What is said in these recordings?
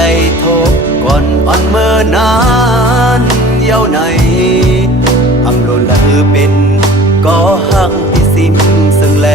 ไหลทบก่อนอ่อนเมื่อนานเย้าในอำโลละเป็นก็หักที่สิ้นซึ่งแล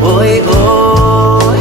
โอ้ยโอ้ย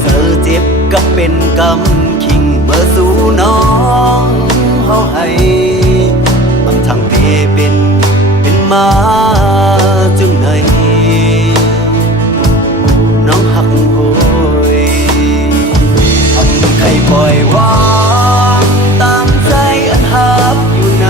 เธอเจ็บกับเป็นกำคิงเมื่อสู่น้องเฮาให้บางทางเตเป็นมาจึงไหนน้องหักโหยทำใครปล่อยวางตามใจอันหักอยู่ใน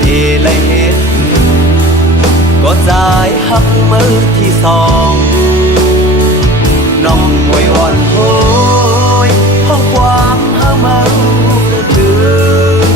เทไลเหตุก็จ่ายหักมือที่สองน้องหวยอ่อนโหยห้องความหามาถึง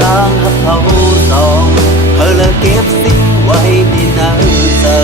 ต่างหักเขาสองเธอเลยเก็บสิ่งไว้ดีนักเจอ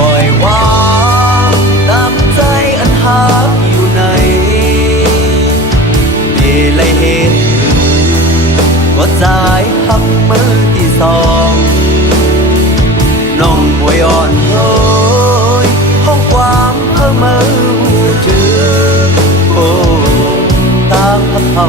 ปล่อยวางตามใจอันหักอยู่ในเดลัยเหตุก็จ่ายหักมือที่สองน้องป่วยอ่อนเฮ้ยห้องความเพ้อเมื่อจือโอ้ต่างหักเขา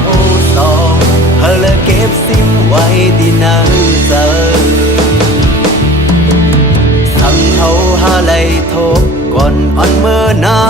สองเธอเลยเก็บสิ่งไว้ดีนักเจอสั่งเขาหาไหลทบก่อนอ่อนเมื่อนา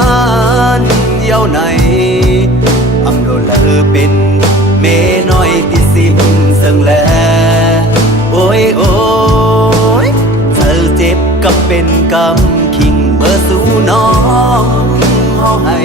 นเย้าในอำโลละเป็นเมน้อยที่สิ้นซึ่งแลโอ้ยโอ้ยเธอเจ็บกับเป็นกำคิงเมื่อสู่น้องเฮาให้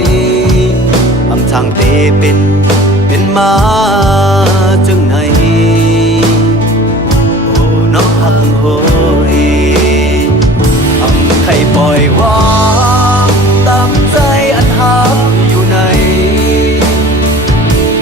อำทางเตเป็นมาจึงไหนโอ้น้องหักโหยใครปล่อยวางตามใจอันหักอยู่ใน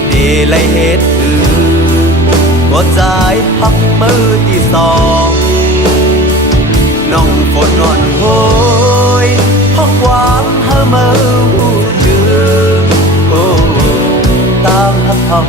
เดลัยเหตุก็จ่ายหักมือที่สองน้องฝนนอนโหยห้องความหามือจือโอ้ต่างหักเขา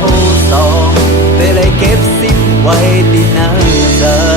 สองเดลัยเก็บสิ่งไว้ดีนักเจอ